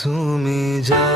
তুমি যাও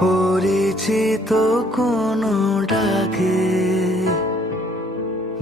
পরিচিত কোনো ডাকে,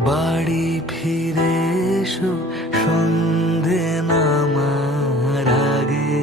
বাড়ি ফিরে এসো সন্ধে নামার আগে।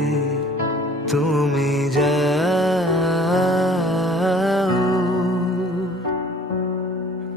তুমি যাও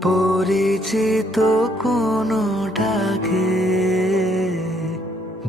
পরিচিত কোনো ডাকে,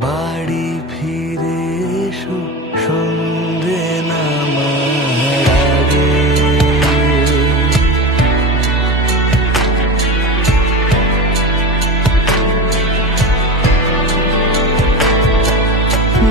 বাড়ি ফিরে এসো সন্ধে নামার আগে।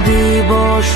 দিবস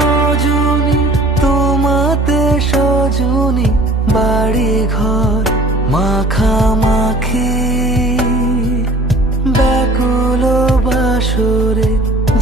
রজনী তোমাতে সজনী, বাড়ি ঘর মাখামাখি, ব্যাকুল বাসরে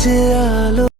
যে আলো